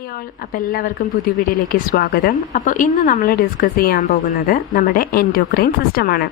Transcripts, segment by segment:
Hi all, അപ്പോൾ എല്ലാവർക്കും പുതിയ വീഡിയോയിലേക്ക് സ്വാഗതം. അപ്പോൾ ഇന്ന് നമ്മൾ ഡിസ്കസ് ചെയ്യാൻ പോകുന്നത് നമ്മുടെ എൻഡോക്രൈൻ സിസ്റ്റമാണ്.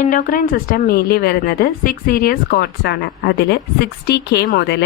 എൻഡോക്രൈൻ സിസ്റ്റം മെയിൻലി വരുന്നത് 6 സീരീസ് കോഡ്സ് ആണ്. അതിൽ 60K മുതൽ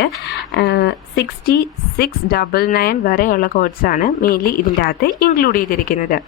6699 വരെയുള്ള കോഡ്സാണ് മെയിൻലി ഇതിൻ്റെ അകത്ത് ഇൻക്ലൂഡ് ചെയ്തിരിക്കുന്നത്.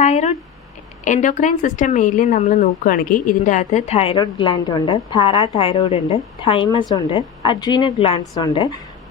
തൈറോയ്ഡ് എൻഡോക്രൈൻ സിസ്റ്റം മെയിൻലി നമ്മൾ നോക്കുകയാണെങ്കിൽ ഇതിൻ്റെ അകത്ത് തൈറോയ്ഡ് ഗ്ലാൻഡ് ഉണ്ട്, പാരാതൈറോയ്ഡ് ഉണ്ട്, തൈമസ് ഉണ്ട്, അഡ്രീനൽ ഗ്ലാൻഡ്സ് ഉണ്ട്,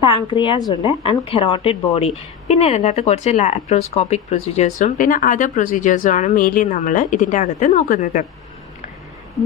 പാൻക്രിയാസ് ഉണ്ട് ആൻഡ് കെറോട്ടിഡ് ബോഡി. പിന്നെ ഇതിൻ്റെ അകത്ത് കുറച്ച് ലാപ്രോസ്കോപ്പിക് പ്രൊസീജിയേഴ്സും പിന്നെ അതർ പ്രൊസീജിയേഴ്സുമാണ് മെയിൻലി നമ്മൾ ഇതിൻ്റെ അകത്ത് നോക്കുന്നത്.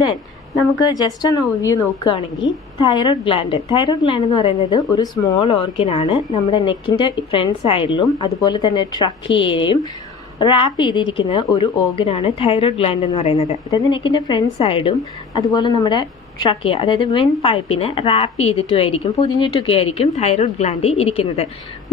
ദെൻ നമുക്ക് ജസ്റ്റ് ഒന്ന് ഓവർവ്യൂ നോക്കുകയാണെങ്കിൽ തൈറോയ്ഡ് ഗ്ലാൻഡ് എന്ന് പറയുന്നത് ഒരു സ്മോൾ ഓർഗനാണ്. നമ്മുടെ നെക്കിൻ്റെ ഫ്രണ്ട് സൈഡിലും അതുപോലെ തന്നെ ട്രക്കിയയും റാപ്പ് ചെയ്തിരിക്കുന്ന ഒരു ഓർഗനാണ് തൈറോയ്ഡ് ഗ്ലാൻഡ് എന്ന് പറയുന്നത്. അതായത് നെക്കിൻ്റെ ഫ്രണ്ട് സൈഡും അതുപോലെ നമ്മുടെ ട്രക്കിയ അതായത് വെൻ പൈപ്പിനെ റാപ്പ് ചെയ്തിട്ടുമായിരിക്കും, പൊതിഞ്ഞിട്ടൊക്കെ ആയിരിക്കും തൈറോയ്ഡ് ഗ്ലാൻഡ് ഇരിക്കുന്നത്.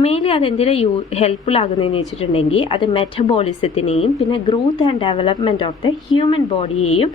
മെയിൻലി അതെന്തിനാണ് ഹെൽപ്ഫുൾ ആകുന്നതെന്ന് വെച്ചിട്ടുണ്ടെങ്കിൽ അത് മെറ്റബോളിസത്തിനെയും പിന്നെ growth and development of the human ബോഡിയെയും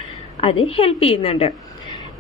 അത് ഹെൽപ്പ് ചെയ്യുന്നുണ്ട്.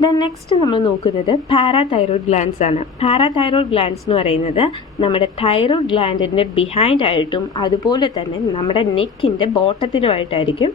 ദെൻ നെക്സ്റ്റ് നമ്മൾ നോക്കുന്നത് പാരാതൈറോയ്ഡ് ഗ്ലാൻഡ്സ് ആണ്. പാരാതൈറോയ്ഡ് ഗ്ലാൻഡ്സ് എന്ന് പറയുന്നത് നമ്മുടെ തൈറോയ്ഡ് ഗ്ലാൻഡിൻ്റെ ബിഹൈൻഡ് ആയിട്ടും അതുപോലെ തന്നെ നമ്മുടെ നെക്കിൻ്റെ ബോട്ടത്തിലുമായിട്ടായിരിക്കും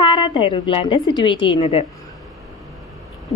പാരാതൈറോയ്ഡ് ഗ്ലാൻഡ് സിറ്റുവേറ്റ് ചെയ്യുന്നത്.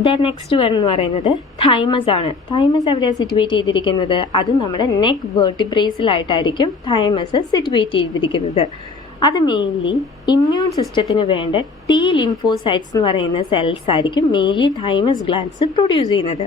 ദെൻ നെക്സ്റ്റ് എന്ന് പറയുന്നത് തൈമസ് ആണ്. തൈമസ് എവിടെയാണ് സിറ്റുവേറ്റ് ചെയ്തിരിക്കുന്നത്? അത് നമ്മുടെ നെക്ക് വെർട്ടിബ്രേസിലായിട്ടായിരിക്കും തൈമസ് സിറ്റുവേറ്റ് ചെയ്തിരിക്കുന്നത്. അത് മെയിൻലി ഇമ്മ്യൂൺ സിസ്റ്റത്തിന് വേണ്ട T ലിംഫോസൈറ്റ്സ് എന്ന് പറയുന്ന സെൽസ് ആയിരിക്കും മെയിൻലി തൈമസ് ഗ്ലാൻഡ്സ് പ്രൊഡ്യൂസ് ചെയ്യുന്നത്.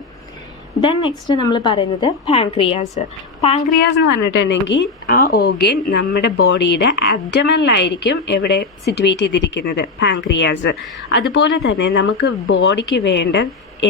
ദെൻ നെക്സ്റ്റ് നമ്മൾ പറയുന്നത് പാൻക്രിയാസ് എന്ന് പറഞ്ഞിട്ടുണ്ടെങ്കിൽ ആ ഓർഗൻ നമ്മുടെ ബോഡിയുടെ അബ്ഡമനിലായിരിക്കും എവിടെ സിറ്റുവേറ്റ് ചെയ്തിരിക്കുന്നത് പാൻക്രിയാസ്. അതുപോലെ തന്നെ നമുക്ക് ബോഡിക്ക് വേണ്ട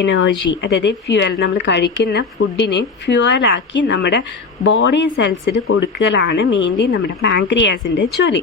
എനർജി അതായത് ഫ്യൂവൽ, നമ്മൾ കഴിക്കുന്ന ഫുഡിനെ ഫ്യൂവലാക്കി നമ്മുടെ ബോഡി സെൽസിന് കൊടുക്കലാണ് മെയിൻലി നമ്മുടെ പാൻക്രിയാസിൻ്റെ ജോലി.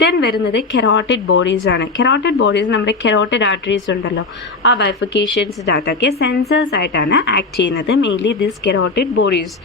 ദെൻ വരുന്നത് കെറോട്ടിഡ് ബോഡീസ് ആണ്. കെറോട്ടിഡ് ബോഡീസ് നമ്മുടെ കെറോട്ടിഡ് ആർട്ടറീസ് ഉണ്ടല്ലോ, ആ ബൈഫിക്കേഷൻസിൻ്റെ അകത്തൊക്കെ സെൻസേഴ്സ് ആയിട്ടാണ് ആക്ട് ചെയ്യുന്നത് mainly this carotid bodies.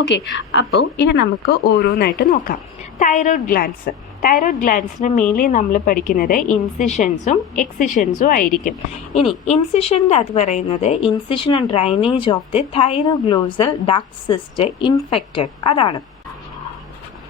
Okay, അപ്പോൾ ഇനി നമുക്ക് ഓരോന്നായിട്ട് നോക്കാം. തൈറോയ്ഡ് ഗ്ലാൻഡ്സിന് മെയിൻലി നമ്മൾ പഠിക്കുന്നത് ഇൻസിഷൻസും എക്സിഷൻസും ആയിരിക്കും. ഇനി ഇൻസിഷൻ്റെ അത് പറയുന്നത് incision and drainage of the thyroglossal duct cyst infected, അതാണ്.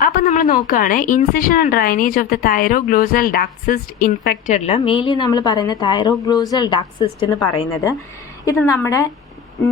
അപ്പോൾ നമ്മൾ നോക്കുകയാണ് incision and drainage of the thyroglossal duct cyst ഇൻഫെക്റ്റഡിൽ മെയിൻലി നമ്മൾ പറയുന്ന തൈറോഗ്ലോസൽ ഡക്ട് സിസ്റ്റ് എന്ന് പറയുന്നത് ഇത് നമ്മുടെ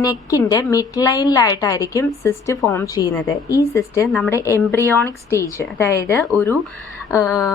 നെക്കിൻ്റെ മിഡ് ലൈനിലായിട്ടായിരിക്കും സിസ്റ്റ് ഫോം ചെയ്യുന്നത്. ഈ സിസ്റ്റ് നമ്മുടെ എംബ്രിയോണിക് സ്റ്റേജ് അതായത് ഒരു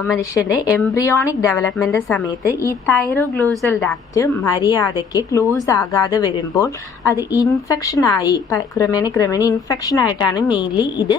മനുഷ്യൻ്റെ എംബ്രിയോണിക് ഡെവലപ്മെൻറ്റ് സമയത്ത് ഈ തൈറോഗ്ലോസൽ ഡക്റ്റ് മര്യാദയ്ക്ക് ക്ലോസ് ആകാതെ വരുമ്പോൾ അത് ഇൻഫെക്ഷനായി ക്രമേണ ഇൻഫെക്ഷനായിട്ടാണ് മെയിൻലി ഇത്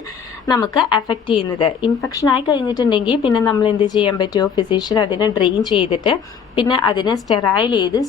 നമുക്ക് എഫക്റ്റ് ചെയ്യുന്നത്. ഇൻഫെക്ഷനായി കഴിഞ്ഞിട്ടുണ്ടെങ്കിൽ പിന്നെ നമ്മൾ എന്ത് ചെയ്യാൻ പറ്റുമോ, ഫിസിഷ്യൻ അതിനെ ഡ്രെയിൻ ചെയ്തിട്ട് പിന്നെ അതിനെ സ്റ്റെറൈൽ ചെയ്ത്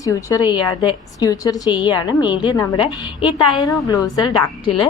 സ്യൂച്ചർ ചെയ്യുകയാണ് മെയിൻലി നമ്മുടെ ഈ തൈറോഗ്ലോസൽ ഡക്റ്റിൽ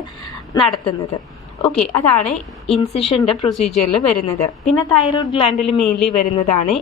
നടത്തുന്നത്. ഓക്കെ, അതാണ് ഇൻസിഷൻ്റെ പ്രൊസീജിയറിൽ വരുന്നത്. പിന്നെ തൈറോയ്ഡ് ഗ്ലാൻഡിൽ മെയിൻലി വരുന്നതാണ്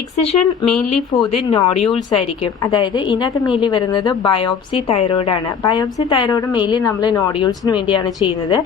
excision mainly for the nodules ആയിരിക്കും. അതായത് ഇതിനകത്ത് മെയിൻലി വരുന്നത് ബയോപ്സി തൈറോയ്ഡ് ആണ്. ബയോപ്സി തൈറോയ്ഡ് മെയിൻലി നമ്മൾ നോഡ്യൂൾസിന് വേണ്ടിയാണ് ചെയ്യുന്നത്.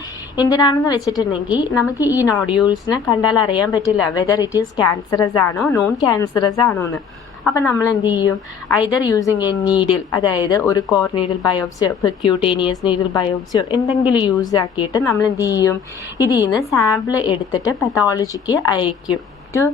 എന്തിനാണെന്ന് വെച്ചിട്ടുണ്ടെങ്കിൽ നമുക്ക് ഈ നോഡ്യൂൾസിനെ കണ്ടാൽ അറിയാൻ പറ്റില്ല വെദർ ഇറ്റ് ഈസ് ക്യാൻസറസ് ആണോ നോൺ ക്യാൻസറസ് ആണോ എന്ന്. അപ്പം നമ്മൾ എന്ത് ചെയ്യും, ഐദർ യൂസിങ് എ നീഡിൽ അതായത് ഒരു കോർ നീഡിൽ ബയോപ്സിയോ പെർക്യൂട്ടേനിയസ് നീഡിൽ ബയോപ്സിയോ എന്തെങ്കിലും യൂസ് ആക്കിയിട്ട് നമ്മൾ എന്ത് ചെയ്യും, ഇതിൽ നിന്ന് സാമ്പിൾ എടുത്തിട്ട് പത്തോളജിക്ക് അയക്കും to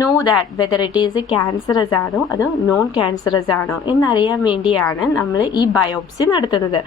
know that whether it is cancerous ആണോ അതോ നോൺ ക്യാൻസറസ് ആണോ എന്നറിയാൻ വേണ്ടിയാണ് നമ്മൾ ഈ ബയോപ്സി നടത്തുന്നത്.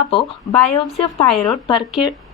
അപ്പോൾ ബയോപ്സി ഓഫ് തൈറോയ്ഡ്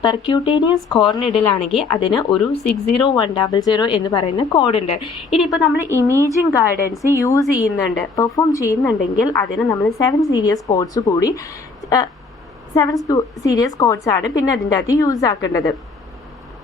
പെർക്യൂട്ടേനിയസ് കോർണിഡിലാണെങ്കിൽ അതിന് ഒരു 60100 എന്ന് പറയുന്ന കോഡുണ്ട്. ഇനിയിപ്പോൾ നമ്മൾ ഇമേജിംഗ് ഗൈഡൻസ് പെർഫോം ചെയ്യുന്നുണ്ടെങ്കിൽ അതിന് നമ്മൾ 7 സീരീസ് കോഡ്സ് ആണ് പിന്നെ അതിൻ്റെ അകത്ത് യൂസ് ആക്കേണ്ടത്.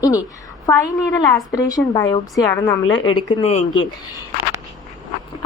ഇനി 5 നീഡൽ ആസ്പിറേഷൻ ബയോപ്സിയാണ് നമ്മൾ എടുക്കുന്നതെങ്കിൽ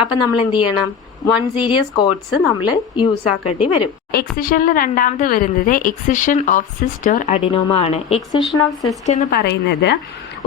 അപ്പം നമ്മൾ എന്ത് ചെയ്യണം, 1 സീരീസ് കോഡ്സ് നമ്മൾ യൂസ് ആക്കേണ്ടി വരും. എക്സിഷനിൽ രണ്ടാമത് വരുന്നത് excision of cyst or adenoma ആണ്. എക്സിഷൻ ഓഫ് സിസ്റ്റ് എന്ന് പറയുന്നത്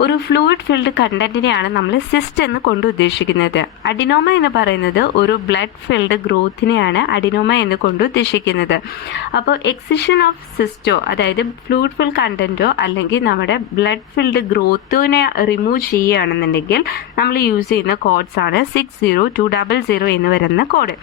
ഒരു ഫ്ലൂയിഡ് ഫിൽഡ് കണ്ടന്റിനെയാണ് നമ്മൾ സിസ്റ്റ് എന്ന് കൊണ്ട് ഉദ്ദേശിക്കുന്നത്. അഡിനോമ എന്ന് പറയുന്നത് ഒരു ബ്ലഡ് ഫിൽഡ് ഗ്രോത്തിനെയാണ് അഡിനോമ എന്ന് കൊണ്ട് ഉദ്ദേശിക്കുന്നത്. അപ്പോൾ എക്സിഷൻ ഓഫ് സിസ്റ്റോ അതായത് ഫ്ലൂയിഡ് ഫിൽഡ് കണ്ടന്റോ അല്ലെങ്കിൽ നമ്മുടെ ബ്ലഡ് ഫിൽഡ് ഗ്രോത്തിനെ റിമൂവ് ചെയ്യുകയാണെന്നുണ്ടെങ്കിൽ നമ്മൾ യൂസ് ചെയ്യുന്ന കോഡ്സ് ആണ് 60200 എന്ന് വരുന്ന കോഡ്.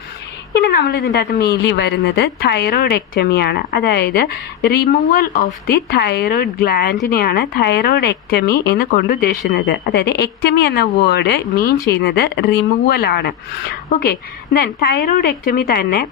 ഇനി നമ്മൾ ഇതിൻ്റെ അകത്ത് മെയിൻലി വരുന്നത് തൈറോയിഡെക്ടമിയാണ്. അതായത് റിമൂവൽ ഓഫ് ദി തൈറോയിഡ് ഗ്ലാൻഡിനെയാണ് തൈറോയിഡെക്ടമി എന്ന് കൊണ്ട് ഉദ്ദേശിക്കുന്നത്. അതായത് എക്ടമി എന്ന വേർഡ് മീൻ ചെയ്യുന്നത് റിമൂവൽ ആണ്. ഓക്കെ, ദെൻ തൈറോയിഡെക്ടമി തന്നെ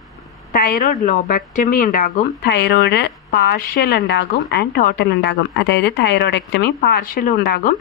തൈറോയിഡ് ലോബക്ടമി ഉണ്ടാകും, തൈറോയിഡ് പാർഷ്യൽ ഉണ്ടാകും ആൻഡ് ടോട്ടൽ ഉണ്ടാകും. അതായത് തൈറോയിഡെക്ടമി പാർഷ്യലും ഉണ്ടാകും,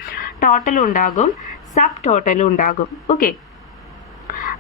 ടോട്ടലും ഉണ്ടാകും, സബ് ടോട്ടലും ഉണ്ടാകും. ഓക്കെ,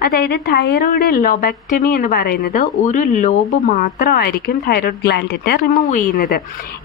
അതായത് തൈറോയിഡ് ലോബക്ടമി എന്ന് പറയുന്നത് ഒരു ലോബ് മാത്രമായിരിക്കും തൈറോയിഡ് ഗ്ലാൻഡിൻ്റെ റിമൂവ് ചെയ്യുന്നത്.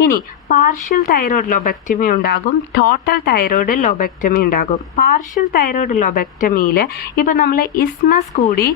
ഇനി പാർഷ്യൽ തൈറോയിഡ് ലോബക്ടമി ഉണ്ടാകും, ടോട്ടൽ തൈറോയിഡ് ലോബക്ടമി ഉണ്ടാകും. പാർഷ്യൽ തൈറോയിഡ് ലോബക്ടമിയിൽ ഇപ്പോൾ നമ്മൾ ഇസ്മസ് കൂടി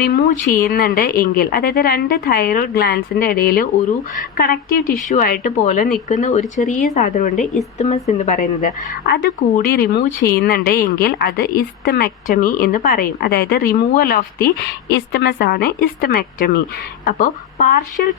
റിമൂവ് ചെയ്യുന്നുണ്ട് എങ്കിൽ, അതായത് രണ്ട് തൈറോയിഡ് ഗ്ലാൻഡ്സിൻ്റെ ഇടയിൽ ഒരു കണക്റ്റീവ് ടിഷ്യൂ ആയിട്ട് പോലെ നിൽക്കുന്ന ഒരു ചെറിയ സാധനമുണ്ട് ഇസ്തമസ് എന്ന് പറയുന്നത്. അത് കൂടി റിമൂവ് ചെയ്യുന്നുണ്ട് എങ്കിൽ അത് ഇസ്തമെക്ടമി എന്ന് പറയും. അതായത് റിമൂവൽ ഓഫ് ദി ഇസ്തമസ് ആണ് ഇസ്തമെക്ടമി. അപ്പോൾ partial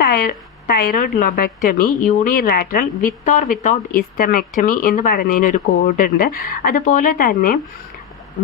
thyroid lobectomy unilateral with or without isthmectomy എന്ന് പറയുന്നതിന് ഒരു കോഡ് ഉണ്ട്. അതുപോലെ തന്നെ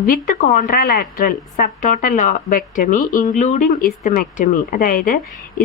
with contralateral subtotal lobectomy including isthmectomy. അതായത്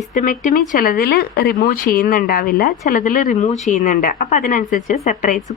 ഇസ്തമെക്ടമി ചിലതിൽ റിമൂവ് ചെയ്യുന്നുണ്ടാവില്ല, ചിലതിൽ റിമൂവ് ചെയ്യുന്നുണ്ട്. അപ്പോൾ അതിനനുസരിച്ച് സെപ്പറേറ്റ്സ്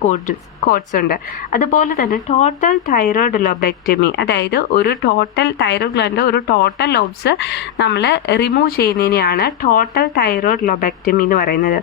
കോഡ്സ് ഉണ്ട്. അതുപോലെ തന്നെ ടോട്ടൽ തൈറോയിഡ് ലോബക്ടമി, അതായത് ഒരു ടോട്ടൽ തൈറോയിഡ് ഗ്ലാൻഡ് ഒരു ടോട്ടൽ ലോബ്സ് നമ്മൾ റിമൂവ് ചെയ്യുന്നതിനെയാണ് ടോട്ടൽ തൈറോയിഡ് ലോബക്ടമി എന്ന് പറയുന്നത്.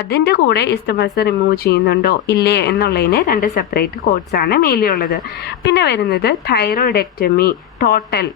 അതിൻ്റെ കൂടെ ഇസ്തമസ് റിമൂവ് ചെയ്യുന്നുണ്ടോ ഇല്ലേ എന്നുള്ളതിന് രണ്ട് സെപ്പറേറ്റ് കോഡ്സ് ആണ് മേലെയുള്ളത്. പിന്നെ വരുന്നത് തൈറോയിഡെക്ടമി ടോട്ടൽ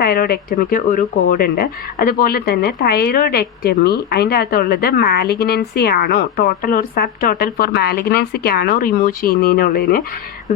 തൈറോയിഡെക്ടമിക്ക് ഒരു കോഡ് ഉണ്ട്. അതുപോലെ തന്നെ തൈറോയിഡെക്ടമി അതിൻ്റെ അകത്തുള്ളത് മാലിഗ്നൻസി ആണോ, ടോട്ടൽ ഒരു സബ് ടോട്ടൽ ഫോർ മാലിഗ്നൻസിക്കാണോ റിമൂവ് ചെയ്യുന്നതിനുള്ളതിന്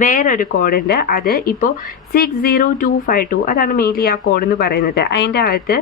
വേറൊരു കോഡ് ഉണ്ട്. അത് ഇപ്പോൾ 60252 അതാണ് മെയിൻലി ആ കോഡ് എന്ന് പറയുന്നത്. അതിൻ്റെ അകത്ത്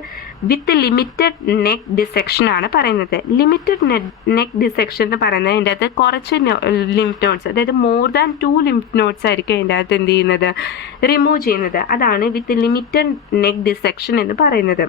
വിത്ത് ലിമിറ്റഡ് നെക്ക് ഡിസെക്ഷൻ ആണ് പറയുന്നത്. ലിമിറ്റഡ് നെക്ക് ഡിസെക്ഷൻ എന്ന് പറയുന്നത് അതിൻ്റെ അകത്ത് കുറച്ച് ലിംഫ് നോട്ട്സ്, അതായത് മോർ ദാൻ 2 ലിംഫ് നോട്ട്സ് ആയിരിക്കും അതിൻ്റെ അകത്ത് എന്ത് ചെയ്യുന്നത്, റിമൂവ് ചെയ്യുന്നത്. അതാണ് വിത്ത് ലിമിറ്റഡ് നെക്ക് ഡിസെക്ഷൻ എന്ന് പറയുന്നത്.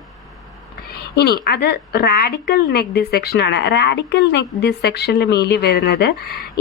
ഇനി അത് റാഡിക്കൽ നെക്ക് ഡിസെക്ഷൻ ആണ്. റാഡിക്കൽ നെക്ക് ഡിസെക്ഷനിൽ മെയിൻലി വരുന്നത്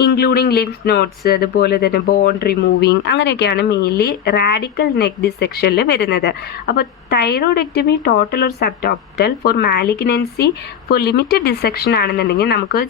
ഇൻക്ലൂഡിങ് ലിംഫ് നോട്ട്സ്, അതുപോലെ തന്നെ ബോൺ റിമൂവിങ്, അങ്ങനെയൊക്കെയാണ് മെയിൻലി റാഡിക്കൽ നെക്ക് ഡിസെക്ഷനിൽ വരുന്നത്. അപ്പോൾ തൈറോയിഡെക്ടമി ടോട്ടൽ ഒരു sub total for malignancy for limited dissection ആണെന്നുണ്ടെങ്കിൽ നമുക്ക്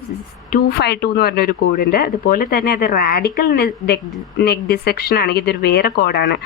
252 എന്ന് പറഞ്ഞൊരു കോഡുണ്ട്. അതുപോലെ തന്നെ അത് റാഡിക്കൽ നെക്ക് ഡിസെക്ഷൻ ആണെങ്കിൽ ഇതൊരു വേറെ കോഡാണ്.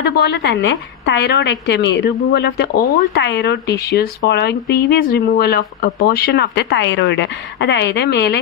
അതുപോലെ തന്നെ thyroidectomy removal of the all thyroid tissues following previous removal of a portion of the thyroid. അതായത് മേലെ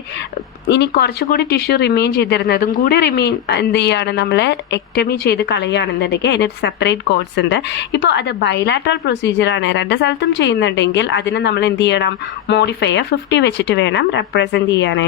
ഇനി കുറച്ചുകൂടി ടിഷ്യൂ റിമെയിൻ ചെയ്തിരുന്നതും കൂടി എന്ത് ചെയ്യുകയാണ്, നമ്മൾ എക്ടമി ചെയ്ത് കളയുകയാണെന്നുണ്ടെങ്കിൽ അതിനൊരു സെപ്പറേറ്റ് കോഡ്സ് ഉണ്ട്. ഇപ്പോൾ അത് ബൈലാറ്ററൽ പ്രൊസീജിയറാണ്, രണ്ട് സ്ഥലത്തും ചെയ്യുന്നുണ്ടെങ്കിൽ അതിനെ നമ്മൾ എന്ത് ചെയ്യണം, മോഡിഫയർ 50 വെച്ചിട്ട് വേണം റെപ്രസെൻറ്റ് ചെയ്യാനായിട്ട്.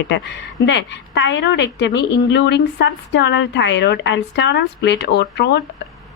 Then thyroidectomy including substernal thyroid and sternal split or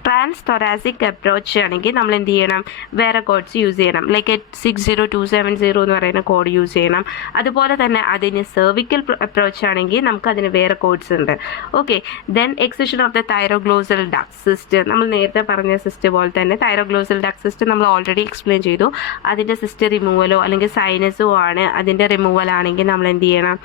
trans thoracic approach ആണെങ്കിൽ നമ്മൾ എന്ത് ചെയ്യണം, വേറെ കോഡ്സ് യൂസ് ചെയ്യണം. ലൈക്ക് 60270 എന്ന് പറയുന്ന കോഡ് യൂസ് ചെയ്യണം. അതുപോലെ തന്നെ അതിന് സെർവിക്കൽ അപ്രോച്ച് ആണെങ്കിൽ നമുക്ക് അതിന് വേറെ കോഡ്സ് ഉണ്ട്. Okay, then excision of the thyroglossal duct system, നമ്മൾ നേരത്തെ പറഞ്ഞ സിസ്റ്റം പോലെ തന്നെ തൈറോഗ്ലോസൽ ഡക്ട് സിസ്റ്റം നമ്മൾ ഓൾറെഡി എക്സ്പ്ലെയിൻ ചെയ്തു. അതിൻ്റെ സിസ്റ്റം റിമൂവലോ അല്ലെങ്കിൽ സൈനസോ ആണ് അതിൻ്റെ റിമൂവൽ ആണെങ്കിൽ നമ്മൾ എന്ത് ചെയ്യണം,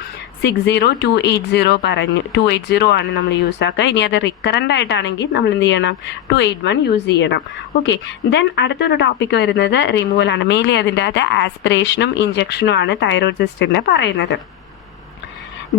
60280 പറഞ്ഞു, 280 ആണ് നമ്മൾ യൂസ് ആക്കുക. ഇനി അത് റിക്കറൻ്റ് ആയിട്ടാണെങ്കിൽ നമ്മൾ എന്ത് ചെയ്യണം, 281 യൂസ് ചെയ്യണം. ഓക്കെ, ദെൻ അടുത്തൊരു ടോപ്പിക് വരുന്നത് റിമൂവൽ ആണ്. മെയിൻലി അതിൻ്റെ അകത്ത് ആസ്പിറേഷനും ഇഞ്ചക്ഷനും ആണ് തൈറോയ്ഡ് സിസ്റ്റത്തിൽ പറയുന്നത്.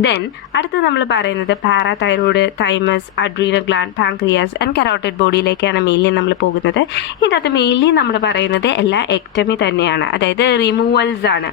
ദെൻ അടുത്ത് നമ്മൾ പറയുന്നത് parathyroid, thymus, adrenal gland, pancreas and carotid ബോഡിയിലേക്കാണ് മെയിൻലി നമ്മൾ പോകുന്നത്. ഇതിനകത്ത് മെയിൻലി നമ്മൾ പറയുന്നത് എല്ലാം എക്ടമി തന്നെയാണ്, അതായത് റിമൂവൽസ് ആണ്.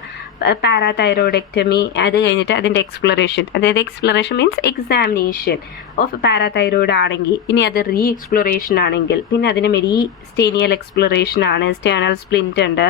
പാരാതൈറോയിഡെക്ടമി, അത് കഴിഞ്ഞിട്ട് അതിൻ്റെ എക്സ്പ്ലോറേഷൻ, അതായത് exploration means examination of parathyroid ആണെങ്കിൽ, ഇനി അത് റീ എക്സ്പ്ലോറേഷൻ ആണെങ്കിൽ പിന്നെ അതിന് മെരിസ്റ്റേനിയൽ എക്സ്പ്ലോറേഷൻ ആണ്, സ്റ്റേണൽ സ്പ്ലിറ്റ് ഉണ്ട്,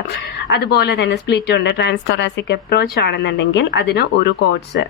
അതുപോലെ തന്നെ സ്പ്ലിറ്റ് ഉണ്ട്. ട്രാൻസ് തൊറാസിക് അപ്രോച്ച് ആണെന്നുണ്ടെങ്കിൽ അതിന് ഒരു കോഡ്സ്,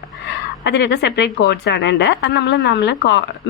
അതിനൊക്കെ സെപ്പറേറ്റ് കോഡ്സ് ആണ് ഉണ്ട്. അത് നമ്മൾ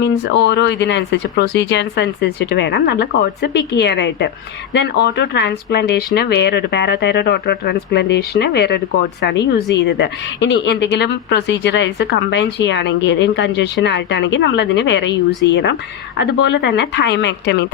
മീൻസ് ഓരോ ഇതിനനുസരിച്ച് പ്രൊസീജിയേഴ്സ് അനുസരിച്ചിട്ട് വേണം നമ്മൾ കോഡ്സ് പിക്ക് ചെയ്യാനായിട്ട്. ദെൻ ഓട്ടോ ട്രാൻസ്പ്ലാന്റേഷന് വേറൊരു, പാരാതൈറോയ്ഡ് ഓട്ടോ ട്രാൻസ്പ്ലാന്റേഷന് വേറൊരു കോഡ്സ് ആണ് യൂസ് ചെയ്തത്. ഇനി എന്തെങ്കിലും പ്രൊസീജിയറൈസ് കമ്പൈൻ ചെയ്യുകയാണെങ്കിൽ ഇൻ കൺജക്ഷൻ ആയിട്ടാണെങ്കിൽ നമ്മളതിന് വേറെ യൂസ് ചെയ്യണം. അതുപോലെ തന്നെ തൈമക്ടമി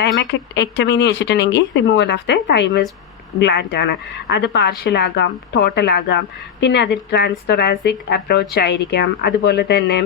എന്ന് വെച്ചിട്ടുണ്ടെങ്കിൽ removal of the thymus gland ആണ്. അത് പാർഷ്യൽ ആകാം, ടോട്ടൽ ആകാം, പിന്നെ അത് ട്രാൻസ് തൊറാസിക് അപ്രോച്ച് ആയിരിക്കാം, അതുപോലെ തന്നെ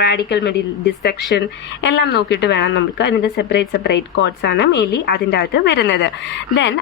റാഡിക്കൽ ഡിസെക്ഷൻ എല്ലാം നോക്കിയിട്ട് വേണം നമുക്ക്. അതിൻ്റെ സെപ്പറേറ്റ് കോഡ്സ് ആണ് മെയിൻലി അതിൻ്റെ അകത്ത് വരുന്നത്. ദെൻ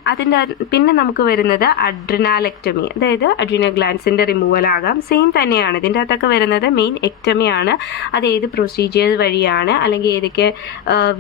പിന്നെ നമുക്ക് വരുന്നത് അഡ്രിനാലെക്ടമി, അതായത് അഡ്രീനൽ ഗ്ലാൻസിൻ്റെ റിമൂവൽ ആകാം. സെയിം തന്നെയാണ് ഇതിൻ്റെ അകത്തൊക്കെ വരുന്നത്. മെയിൻ എക്ടമി ആണ്. അത് ഏത് പ്രൊസീജിയേഴ്സ് വഴിയാണ് അല്ലെങ്കിൽ ഏതൊക്കെ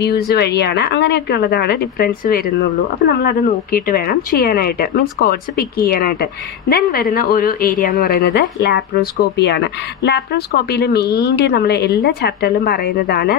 വ്യൂസ് വഴിയാണ്, അങ്ങനെയൊക്കെ ഉള്ളതാണ് ഡിഫറൻസ് വരുന്നുള്ളൂ. അപ്പോൾ നമ്മളത് നോക്കിയിട്ട് വേണം ചെയ്യാനായിട്ട്, മീൻസ് കോഡ്സ് പിക്ക് ചെയ്യാനായിട്ട്. ദെൻ വരുന്ന ഒരു ഏരിയ എന്ന് പറയുന്നത് ലാപ്രോസ്കോപ്പിയാണ്. ലാപ്രോസ്കോപ്പിയിൽ മെയിൻലി നമ്മൾ എല്ലാ ചാപ്റ്ററിലും പറയുന്നതാണ്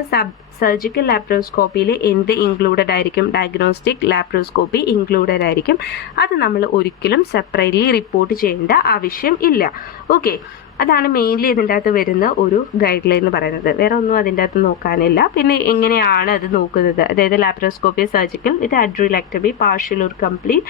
സർജിക്കൽ ലാപ്രോസ്കോപ്പിയിൽ എന്ത് ഇൻക്ലൂഡഡ് ആയിരിക്കും, ഡയഗ്നോസ്റ്റിക് ലാപ്രോസ്കോപ്പി ഇൻക്ലൂഡഡ് ആയിരിക്കും. അത് നമ്മൾ ഒരിക്കലും സെപ്പറേറ്റ്ലി റിപ്പോർട്ട് ചെയ്യേണ്ട ആവശ്യം ഇല്ല. ഓക്കെ, അതാണ് മെയിൻലി ഇതിൻ്റെ അകത്ത് വരുന്ന ഒരു ഗൈഡ് ലൈൻ എന്ന് പറയുന്നത്. വേറെ ഒന്നും അതിൻ്റെ അകത്ത് നോക്കാനില്ല. പിന്നെ എങ്ങനെയാണ് അത് നോക്കുന്നത്, അതായത് laparoscopy surgical with adrenalectomy, partial or complete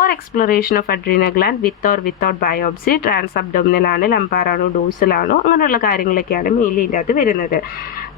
or exploration of adrenal gland with or without biopsy, trans abdominal ആണ്, ലംബാറാണോ, ഡോഴ്സലാണോ, അങ്ങനെയുള്ള കാര്യങ്ങളൊക്കെയാണ് മെയിൻലി ഇതിൻ്റെ അകത്ത് വരുന്നത്.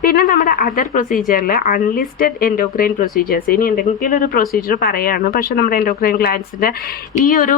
പിന്നെ നമ്മുടെ അതർ പ്രൊസീജിയറിൽ അൺലിസ്റ്റഡ് എൻഡോക്രൈൻ പ്രൊസീജിയേഴ്സ്, ഇനി എന്തെങ്കിലും ഒരു പ്രൊസീജിയർ പറയുകയാണ്, പക്ഷെ നമ്മുടെ എൻഡോക്രൈൻ ഗ്ലാൻഡ്സിൻ്റെ ഈ ഒരു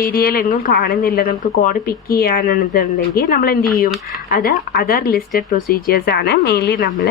ഏരിയയിലെങ്ങും കാണുന്നില്ല, നമുക്ക് കോഡ് പിക്ക് ചെയ്യാനുണ്ടെങ്കിൽ നമ്മൾ എന്ത് ചെയ്യും, അത് അതർ ലിസ്റ്റഡ് പ്രൊസീജിയേഴ്സ് ആണ് മെയിൻലി നമ്മൾ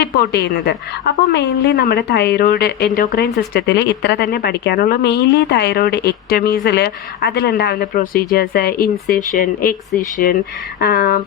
റിപ്പോർട്ട് ചെയ്യുന്നത്. അപ്പോൾ മെയിൻലി നമ്മുടെ തൈറോയ്ഡ് എൻഡോക്രൈൻ സിസ്റ്റത്തിൽ ഇത്ര തന്നെ പഠിക്കാനുള്ളൂ. മെയിൻലി തൈറോയ്ഡ് എക്ടമീസിൽ അതിലുണ്ടാകുന്ന പ്രൊസീജിയേഴ്സ്, ഇൻസിഷൻ, എക്സിഷൻ,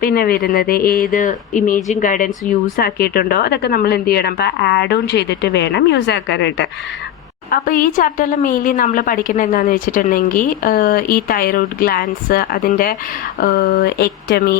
പിന്നെ വരുന്നത് ഏത് ഇമേജിങ് ഗൈഡൻസ് യൂസ് ആക്കിയിട്ടുണ്ടോ അതൊക്കെ നമ്മൾ എന്ത് ചെയ്യണം, അപ്പോൾ ആഡ് ഓൺ ചെയ്തിട്ട് വേണം യൂസ് ആക്കാനായിട്ട്. അപ്പോൾ ഈ ചാപ്റ്ററിൽ മെയിൻലി നമ്മൾ പഠിക്കേണ്ടത് എന്താണെന്ന് വെച്ചിട്ടുണ്ടെങ്കിൽ ഈ തൈറോയ്ഡ് ഗ്ലാൻഡ്സ്, അതിൻ്റെ എക്ടമി,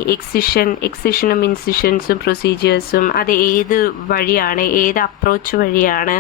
എക്സിഷനും ഇൻസിഷൻസും പ്രൊസീജിയേഴ്സും, അത് ഏത് വഴിയാണ്, ഏത് അപ്രോച്ച് വഴിയാണ്,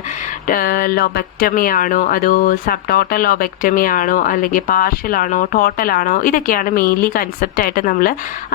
ലോബക്ടമി ആണോ അതോ സബ് ടോട്ടൽ ലോബക്ടമി ആണോ അല്ലെങ്കിൽ പാർഷ്യൽ ആണോ ടോട്ടൽ ആണോ, ഇതൊക്കെയാണ് മെയിൻലി കൺസെപ്റ്റായിട്ട് നമ്മൾ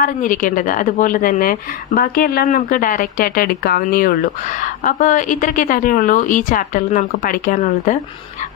അറിഞ്ഞിരിക്കേണ്ടത്. അതുപോലെ തന്നെ ബാക്കിയെല്ലാം നമുക്ക് ഡയറക്റ്റായിട്ട് എടുക്കാവുന്നേ ഉള്ളൂ. അപ്പോൾ ഇത്രയ്ക്ക് തന്നെയുള്ളൂ ഈ ചാപ്റ്ററിൽ നമുക്ക് പഠിക്കാനുള്ളത്.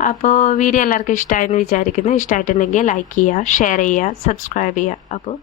അപ്പോൾ വീഡിയോ എല്ലാവർക്കും ഇഷ്ടമായെന്ന് വിചാരിക്കുന്നു. ഇഷ്ടമായിട്ടുണ്ടെങ്കിൽ ലൈക്ക് ചെയ്യുക, ഷെയർ ചെയ്യുക, സബ്സ്ക്രൈബ് ചെയ്യുക. അപ്പോൾ